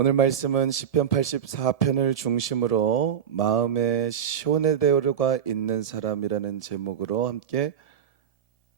오늘 말씀은 시편 84편을 중심으로 마음에 시온에데오르가 있는 사람이라는 제목으로 함께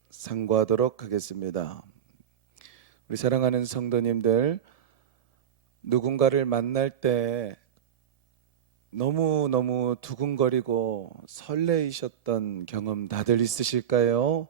상고하도록 하겠습니다. 우리 사랑하는 성도님들, 누군가를 만날 때 너무너무 두근거리고 설레이셨던 경험 다들 있으실까요?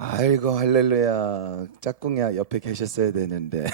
아이고 할렐루야, 짝꿍이야 옆에 계셨어야 되는데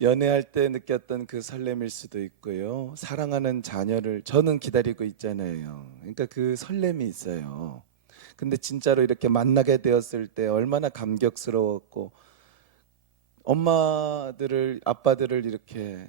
연애할 때 느꼈던 그 설렘일 수도 있고요. 사랑하는 자녀를 저는 기다리고 있잖아요. 그러니까 그 설렘이 있어요. 근데 진짜로 이렇게 만나게 되었을 때 얼마나 감격스러웠고, 엄마들을 아빠들을 이렇게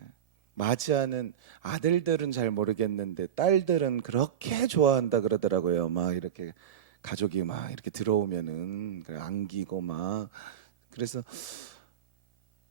맞이하는 아들들은 잘 모르겠는데 딸들은 그렇게 좋아한다 그러더라고요. 막 이렇게 가족이 막 이렇게 들어오면은 안기고 막. 그래서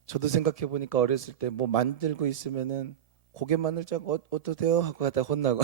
저도 생각해 보니까 어렸을 때 뭐 만들고 있으면은 고개만 늘짝 어떠세요 하고 하다 혼나고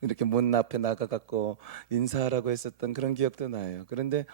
이렇게 문 앞에 나가 갖고 인사하라고 했었던 그런 기억도 나요. 그런데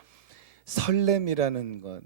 설렘이라는 것,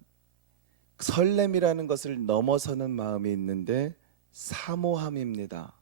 설렘이라는 것을 넘어서는 마음이 있는데 사모함입니다.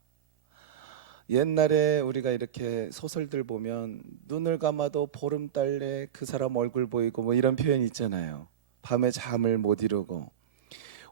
옛날에 우리가 이렇게 소설들 보면 눈을 감아도 보름달래 그 사람 얼굴 보이고 뭐 이런 표현이 있잖아요. 밤에 잠을 못 이루고.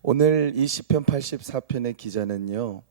오늘 이 시편 84편의 기자는요,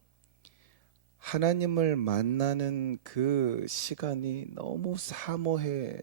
하나님을 만나는 그 시간이 너무 사모해지는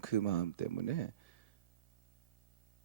그 마음 때문에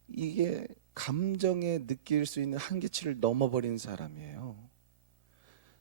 이게 감정에 느낄 수 있는 한계치를 넘어버린 사람이에요.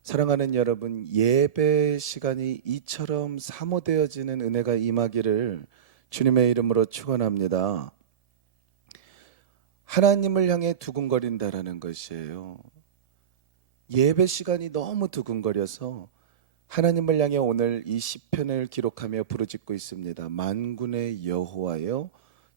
사랑하는 여러분, 예배 시간이 이처럼 사모되어지는 은혜가 임하기를 주님의 이름으로 축원합니다. 하나님을 향해 두근거린다라는 것이에요. 예배 시간이 너무 두근거려서 하나님을 향해 오늘 이 시편을 기록하며 부르짖고 있습니다. 만군의 여호와여,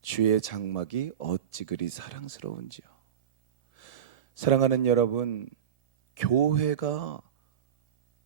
주의 장막이 어찌 그리 사랑스러운지요. 사랑하는 여러분, 교회가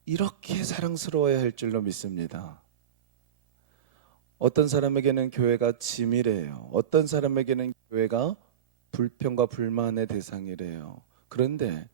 이렇게 사랑스러워야 할 줄로 믿습니다. 어떤 사람에게는 교회가 짐이래요. 어떤 사람에게는 교회가 불평과 불만의 대상이래요. 그런데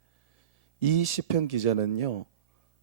이 시편 기자는요,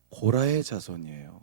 고라의 자손이에요.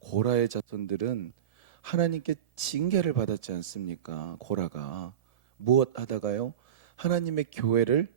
고라의 자손들은 하나님께 징계를 받았지 않습니까? 고라가 무엇 하다가요? 하나님의 교회를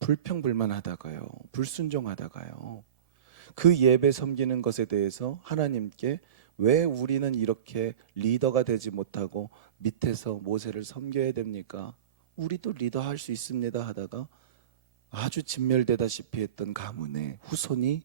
불평불만하다가요, 불순종하다가요, 그 예배 섬기는 것에 대해서 하나님께 왜 우리는 이렇게 리더가 되지 못하고 밑에서 모세를 섬겨야 됩니까? 우리도 리더할 수 있습니다 하다가 아주 진멸되다시피 했던 가문의 후손이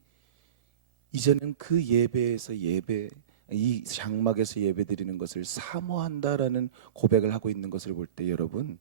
이제는 그 예배에서 이 장막에서 예배드리는 것을 사모한다라는 고백을 하고 있는 것을 볼 때 여러분,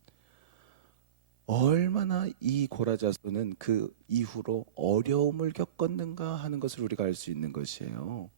얼마나 이 고라 자손은 그 이후로 어려움을 겪었는가 하는 것을 우리가 알 수 있는 것이에요.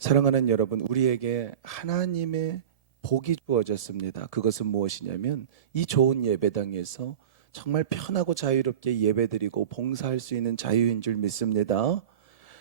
사랑하는 여러분, 우리에게 하나님의 복이 주어졌습니다. 그것은 무엇이냐면 이 좋은 예배당에서 정말 편하고 자유롭게 예배드리고 봉사할 수 있는 자유인 줄 믿습니다.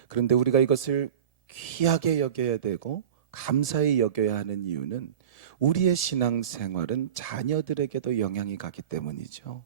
그런데 우리가 이것을 귀하게 여겨야 되고 감사히 여겨야 하는 이유는 우리의 신앙생활은 자녀들에게도 영향이 가기 때문이죠.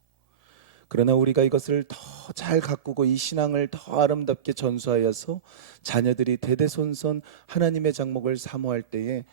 그러나 우리가 이것을 더 잘 가꾸고 이 신앙을 더 아름답게 전수하여서 자녀들이 대대손손 하나님의 장목을 사모할 때에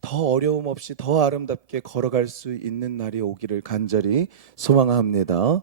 더 어려움 없이 더 아름답게 걸어갈 수 있는 날이 오기를 간절히 소망합니다.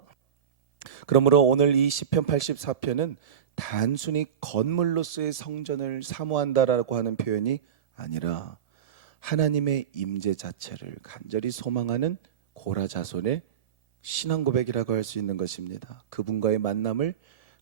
그러므로 오늘 이 시편 84편은 단순히 건물로서의 성전을 사모한다라고 하는 표현이 아니라 하나님의 임재 자체를 간절히 소망하는 고라 자손의 신앙 고백이라고 할 수 있는 것입니다. 그분과의 만남을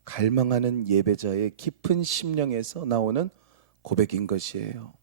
갈망하는 예배자의 깊은 심령에서 나오는 고백인 것이에요.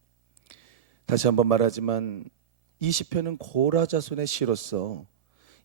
다시 한번 말하지만 이 시편은 고라 자손의 시로서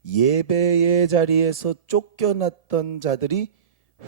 예배의 자리에서 쫓겨났던 자들이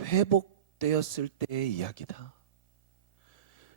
회복되었을 때의 이야기다.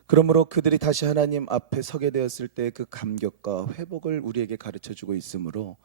그러므로 그들이 다시 하나님 앞에 서게 되었을 때 그 감격과 회복을 우리에게 가르쳐 주고 있으므로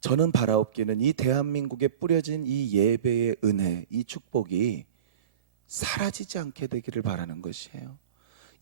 저는 바라옵기는 이 대한민국에 뿌려진 이 예배의 은혜, 이 축복이 사라지지 않게 되기를 바라는 것이에요.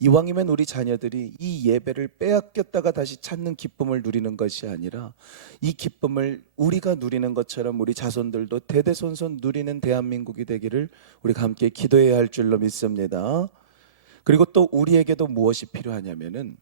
이왕이면 우리 자녀들이 이 예배를 빼앗겼다가 다시 찾는 기쁨을 누리는 것이 아니라 이 기쁨을 우리가 누리는 것처럼 우리 자손들도 대대손손 누리는 대한민국이 되기를 우리가 함께 기도해야 할 줄로 믿습니다. 그리고 또 우리에게도 무엇이 필요하냐면은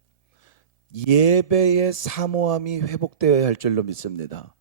예배의 사모함이 회복되어야 할 줄로 믿습니다.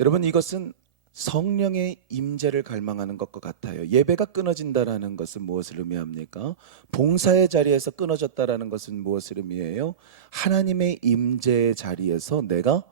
여러분, 이것은 성령의 임재를 갈망하는 것과 같아요. 예배가 끊어진다라는 것은 무엇을 의미합니까? 봉사의 자리에서 끊어졌다라는 것은 무엇을 의미해요? 하나님의 임재의 자리에서 내가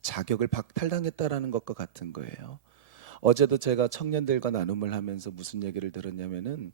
자격을 박탈당했다라는 것과 같은 거예요. 어제도 제가 청년들과 나눔을 하면서 무슨 얘기를 들었냐면은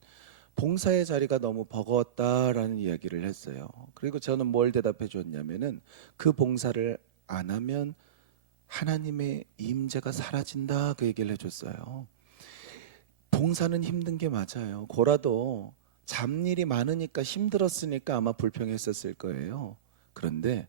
봉사의 자리가 너무 버거웠다라는 이야기를 했어요. 그리고 저는 뭘 대답해 줬냐면은 그 봉사를 안 하면 하나님의 임재가 사라진다, 그 얘기를 해줬어요. 봉사는 힘든 게 맞아요. 고라도 잡일이 많으니까 힘들었으니까 아마 불평했었을 거예요. 그런데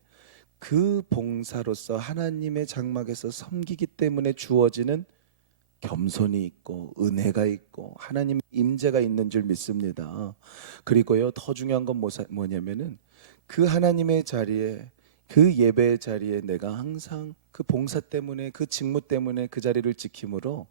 그 봉사로서 하나님의 장막에서 섬기기 때문에 주어지는 겸손이 있고 은혜가 있고 하나님의 임재가 있는 줄 믿습니다. 그리고요, 더 중요한 건 뭐냐면은 그 하나님의 자리에, 그 예배의 자리에 내가 항상 그 봉사 때문에, 그 직무 때문에 그 자리를 지킴으로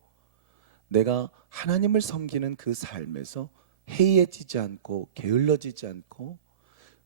내가 하나님을 섬기는 그 삶에서 해이해지지 않고 게을러지지 않고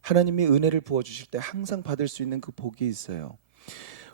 하나님이 은혜를 부어주실 때 항상 받을 수 있는 그 복이 있어요.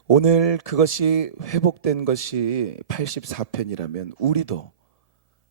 오늘 그것이 회복된 것이 84편이라면 우리도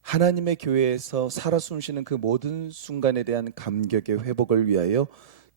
하나님의 교회에서 살아 숨쉬는 그 모든 순간에 대한 감격의 회복을 위하여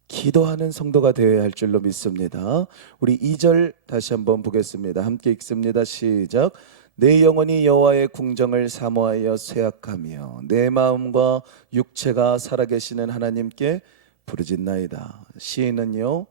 기도하는 성도가 되어야 할 줄로 믿습니다. 우리 2절 다시 한번 보겠습니다. 함께 읽습니다. 시작. 내 영혼이 여호와의 궁정을 사모하여 쇠약하며 내 마음과 육체가 살아계시는 하나님께 부르짖나이다. 시인은요,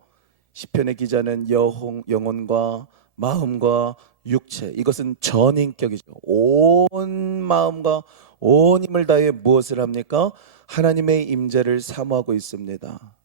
시편의 기자는 영혼과 마음과 육체, 이것은 전인격이죠. 온 마음과 온 힘을 다해 무엇을 합니까? 하나님의 임재를 사모하고 있습니다.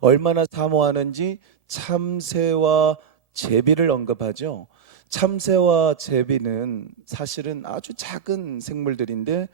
얼마나 사모하는지 참새와 제비를 언급하죠. 참새와 제비는 사실은 아주 작은 생물들인데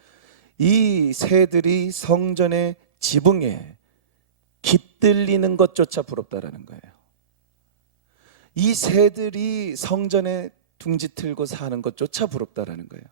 이 새들이 성전의 지붕에 깃들리는 것조차 부럽다라는 거예요. 이 새들이 성전에 둥지 틀고 사는 것조차 부럽다라는 거예요.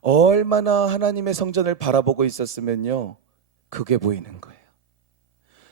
얼마나 하나님의 성전을 바라보고 있었으면요, 그게 보이는 거예요.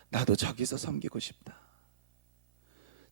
나도 저기서 섬기고 싶다.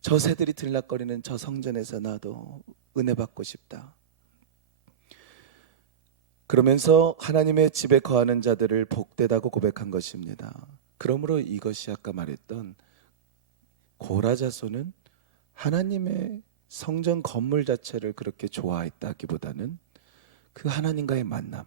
저 새들이 들락거리는 저 성전에서 나도 은혜 받고 싶다. 그러면서 하나님의 집에 거하는 자들을 복되다고 고백한 것입니다. 그러므로 이것이 아까 말했던 고라 자손은 하나님의 성전 건물 자체를 그렇게 좋아했다기보다는 그 하나님과의 만남,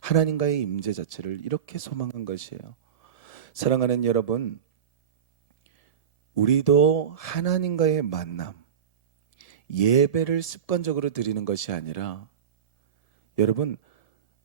하나님과의 임재 자체를 이렇게 소망한 것이에요. 사랑하는 여러분, 우리도 하나님과의 만남, 예배를 습관적으로 드리는 것이 아니라 여러분,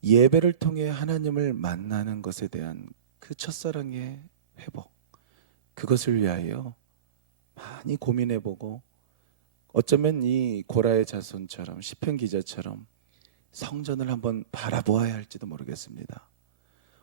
예배를 통해 하나님을 만나는 것에 대한 그 첫사랑의 회복, 그것을 위하여 많이 고민해보고 어쩌면 이 고라의 자손처럼 시편 기자처럼 성전을 한번 바라보아야 할지도 모르겠습니다.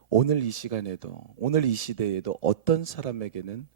오늘 이 시간에도, 오늘 이 시대에도 어떤 사람에게는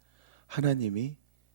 하나님이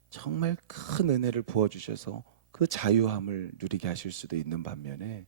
정말 큰 은혜를 부어주셔서 그 자유함을 누리게 하실 수도 있는 반면에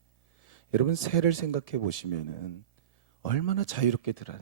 여러분, 새를 생각해 보시면은 얼마나 자유롭게 들어요,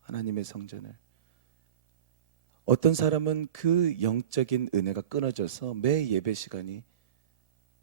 하나님의 성전을. 어떤 사람은 그 영적인 은혜가 끊어져서 매 예배 시간이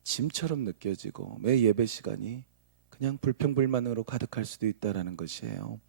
짐처럼 느껴지고 매 예배 시간이 그냥 불평불만으로 가득할 수도 있다라는 것이에요.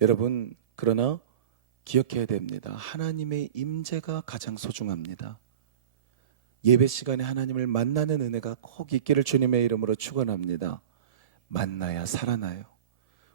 여러분, 그러나 기억해야 됩니다. 하나님의 임재가 가장 소중합니다. 예배 시간에 하나님을 만나는 은혜가 꼭 있기를 주님의 이름으로 축원합니다. 만나야 살아나요.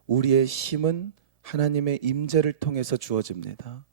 우리의 힘은 하나님의 임재를 통해서 주어집니다.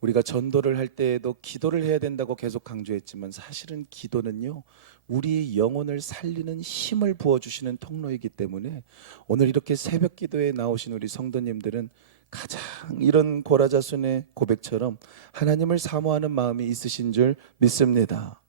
우리가 전도를 할 때에도 기도를 해야 된다고 계속 강조했지만 사실은 기도는요, 우리의 영혼을 살리는 힘을 부어주시는 통로이기 때문에 오늘 이렇게 새벽 기도에 나오신 우리 성도님들은 가장 이런 고라자손의 고백처럼 하나님을 사모하는 마음이 있으신 줄 믿습니다.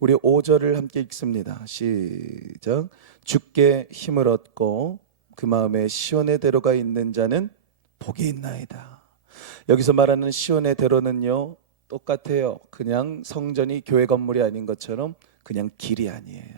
우리 5절을 함께 읽습니다. 시작. 주께 힘을 얻고 그 마음에 시온의 대로가 있는 자는 복이 있나이다. 여기서 말하는 시온의 대로는요, 똑같아요. 그냥 성전이 교회 건물이 아닌 것처럼 그냥 길이 아니에요.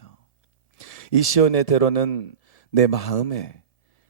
이 시온의 대로는 내 마음에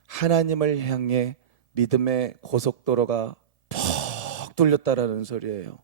하나님을 향해 믿음의 고속도로가 퍽 뚫렸다라는 소리예요.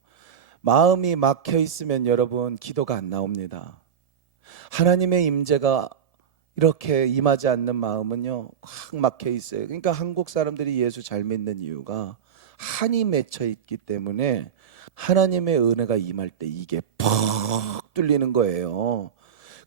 마음이 막혀 있으면 여러분 기도가 안 나옵니다. 하나님의 임재가 이렇게 임하지 않는 마음은요, 확 막혀 있어요. 그러니까 한국 사람들이 예수 잘 믿는 이유가 한이 맺혀 있기 때문에 하나님의 은혜가 임할 때 이게 퍽 뚫리는 거예요.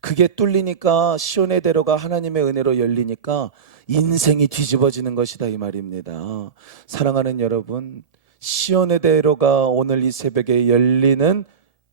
그게 뚫리니까 시온의 대로가 하나님의 은혜로 열리니까 인생이 뒤집어지는 것이다 이 말입니다. 사랑하는 여러분, 시온의 대로가 오늘 이 새벽에 열리는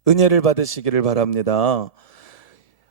은혜를 받으시기를 바랍니다.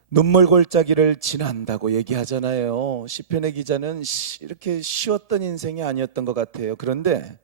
눈물 골짜기를 지난다고 얘기하잖아요. 시편의 기자는 이렇게 쉬웠던 인생이 아니었던 것 같아요. 그런데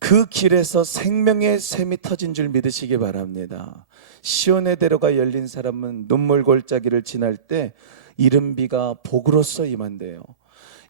그 길에서 생명의 샘이 터진 줄 믿으시기 바랍니다. 시온의 대로가 열린 사람은 눈물 골짜기를 지날 때 이른 비가 복으로써 임한대요.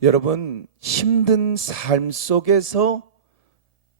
여러분, 힘든 삶 속에서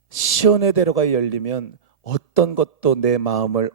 시온의 대로가 열리면 어떤 것도 내 마음을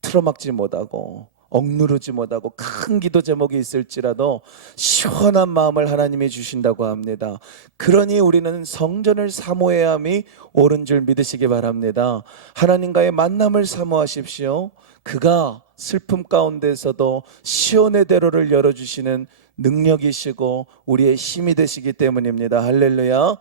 틀어막지 못하고 억누르지 못하고 큰 기도 제목이 있을지라도 시원한 마음을 하나님이 주신다고 합니다. 그러니 우리는 성전을 사모해야 함이 옳은 줄 믿으시기 바랍니다. 하나님과의 만남을 사모하십시오. 그가 슬픔 가운데서도 시온의 대로를 열어주시는 능력이시고 우리의 힘이 되시기 때문입니다. 할렐루야.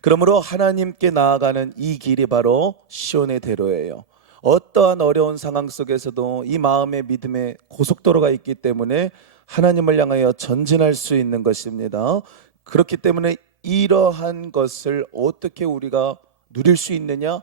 그러므로 하나님께 나아가는 이 길이 바로 시온의 대로예요. 어떠한 어려운 상황 속에서도 이 마음의 믿음의 고속도로가 있기 때문에 하나님을 향하여 전진할 수 있는 것입니다. 그렇기 때문에 이러한 것을 어떻게 우리가 누릴 수 있느냐?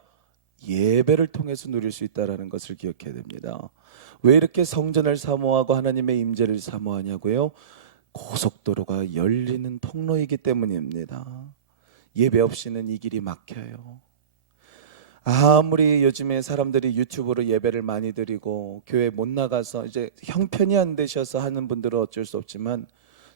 예배를 통해서 누릴 수 있다는 것을 기억해야 됩니다. 왜 이렇게 성전을 사모하고 하나님의 임재를 사모하냐고요? 고속도로가 열리는 통로이기 때문입니다. 예배 없이는 이 길이 막혀요. 아무리 요즘에 사람들이 유튜브로 예배를 많이 드리고 교회 못 나가서 이제 형편이 안 되셔서 하는 분들은 어쩔 수 없지만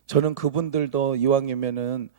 저는 그분들도 이왕이면은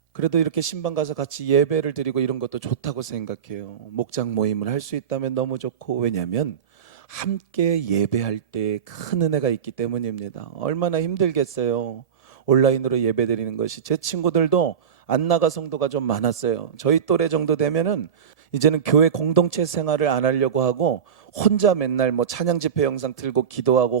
그래도 이렇게 신방 가서 같이 예배를 드리고 이런 것도 좋다고 생각해요. 목장 모임을 할 수 있다면 너무 좋고, 왜냐하면 함께 예배할 때 큰 은혜가 있기 때문입니다. 얼마나 힘들겠어요. 온라인으로 예배 드리는 것이. 제 친구들도 안 나가 성도가 좀 많았어요. 저희 또래 정도 되면은 이제는 교회 공동체 생활을 안 하려고 하고 혼자 맨날 뭐 찬양 집회 영상 틀고 기도하고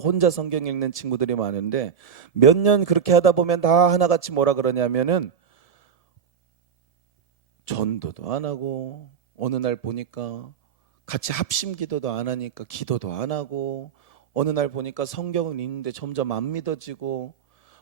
혼자 성경 읽는 친구들이 많은데, 몇 년 그렇게 하다 보면 다 하나같이 뭐라 그러냐면은 전도도 안 하고, 어느 날 보니까 같이 합심 기도도 안 하니까 기도도 안 하고, 어느 날 보니까 성경은 읽는데 점점 안 믿어지고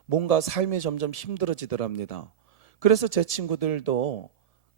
뭔가 삶이 점점 힘들어지더랍니다. 그래서 제 친구들도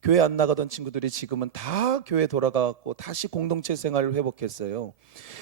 교회 안 나가던 친구들이 지금은 다 교회 돌아가고 다시 공동체 생활을 회복했어요.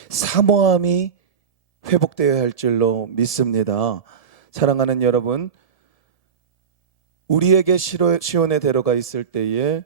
사모함이 회복되어야 할 줄로 믿습니다. 사랑하는 여러분, 우리에게 시온의 대로가 있을 때에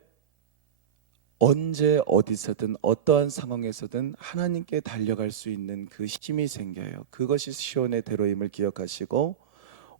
언제 어디서든 어떠한 상황에서든 하나님께 달려갈 수 있는 그 힘이 생겨요. 그것이 시온의 대로임을 기억하시고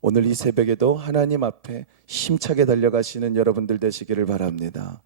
오늘 이 새벽에도 하나님 앞에 힘차게 달려가시는 여러분들 되시기를 바랍니다.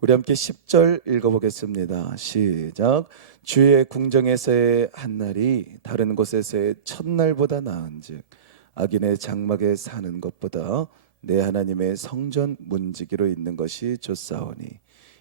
우리 함께 10절 읽어보겠습니다. 시작. 주의 궁정에서의 한날이 다른 곳에서의 첫날보다 나은즉 악인의 장막에 사는 것보다 내 하나님의 성전 문지기로 있는 것이 좋사오니.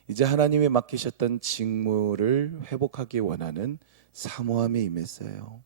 이제 하나님이 맡기셨던 직무를 회복하기 원하는 사모함이 임했어요.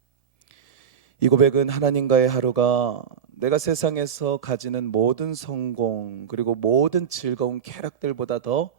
이 고백은 하나님과의 하루가 내가 세상에서 가지는 모든 성공 그리고 모든 즐거운 쾌락들보다 더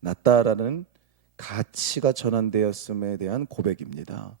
낫다라는 가치가 전환되었음에 대한 고백입니다.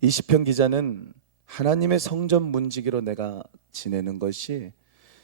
이 시편 기자는 하나님의 성전 문지기로 내가 지내는 것이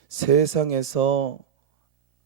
세상에서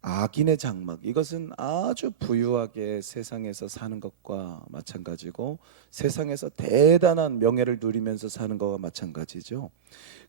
악인의 장막, 이것은 아주 부유하게 세상에서 사는 것과 마찬가지고 세상에서 대단한 명예를 누리면서 사는 것과 마찬가지죠.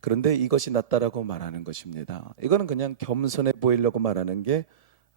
그런데 이것이 낫다라고 말하는 것입니다. 이거는 그냥 겸손해 보이려고 말하는 게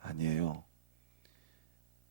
아니에요.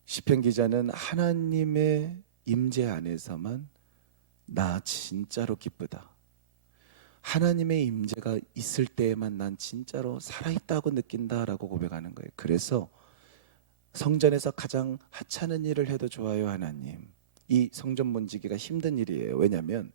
시편 기자는 하나님의 임재 안에서만 나 진짜로 기쁘다, 하나님의 임재가 있을 때에만 난 진짜로 살아있다고 느낀다라고 고백하는 거예요. 그래서 성전에서 가장 하찮은 일을 해도 좋아요, 하나님. 이 성전 문지기가 힘든 일이에요. 왜냐하면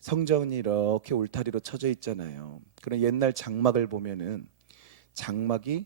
성전이 이렇게 울타리로 쳐져 있잖아요. 그런 옛날 장막을 보면은 장막이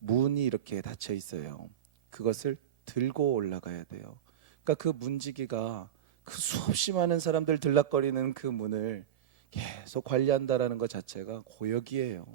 문이 이렇게 닫혀 있어요. 그것을 들고 올라가야 돼요. 그러니까 그 문지기가 그 수없이 많은 사람들 들락거리는 그 문을 계속 관리한다라는 것 자체가 고역이에요.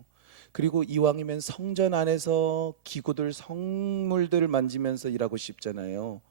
그리고 이왕이면 성전 안에서 기구들 성물들을 만지면서 일하고 싶잖아요.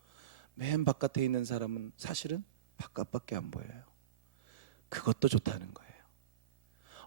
맨 바깥에 있는 사람은 사실은 바깥밖에 안 보여요. 그것도 좋다는 거예요.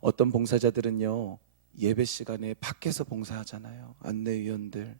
어떤 봉사자들은요, 예배 시간에 밖에서 봉사하잖아요. 안내위원들.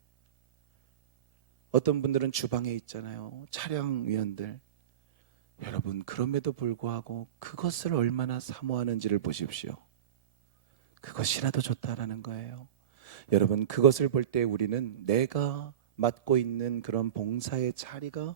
어떤 분들은 주방에 있잖아요. 차량위원들. 여러분, 그럼에도 불구하고 그것을 얼마나 사모하는지를 보십시오. 그것이라도 좋다라는 거예요. 여러분, 그것을 볼 때 우리는 내가 맡고 있는 그런 봉사의 자리가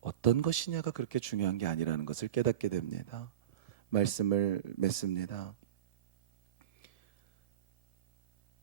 어떤 것이냐가 그렇게 중요한 게 아니라는 것을 깨닫게 됩니다. 말씀을 맺습니다.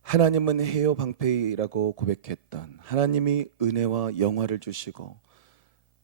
하나님은 해요 방패이라고 고백했던 하나님이 은혜와 영화를 주시고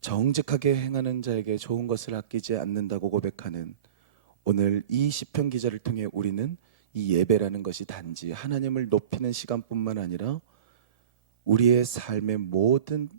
정직하게 행하는 자에게 좋은 것을 아끼지 않는다고 고백하는 오늘 이 시편 기자를 통해 우리는 이 예배라는 것이 단지 하나님을 높이는 시간뿐만 아니라 우리의 삶의 모든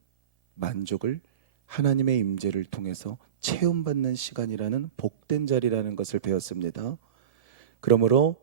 만족을 하나님의 임재를 통해서 체험받는 시간이라는 복된 자리라는 것을 배웠습니다. 그러므로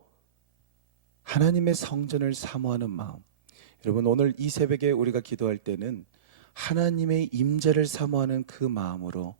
하나님의 성전을 사모하는 마음, 여러분 오늘 이 새벽에 우리가 기도할 때는 하나님의 임재를 사모하는 그 마음으로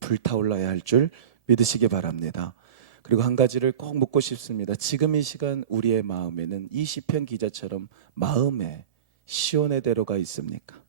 불타올라야 할 줄 믿으시기 바랍니다. 그리고 한 가지를 꼭 묻고 싶습니다. 지금 이 시간 우리의 마음에는 이 시편 기자처럼 마음에 시온의 대로가 있습니까?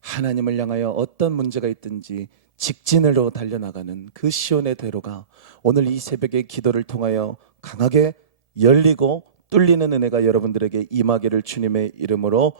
하나님을 향하여 어떤 문제가 있든지 직진으로 달려나가는 그 시온의 대로가 오늘 이 새벽의 기도를 통하여 강하게 열리고 뚫리는 은혜가 여러분들에게 임하기를 주님의 이름으로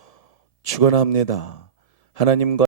축원합니다. 하나님과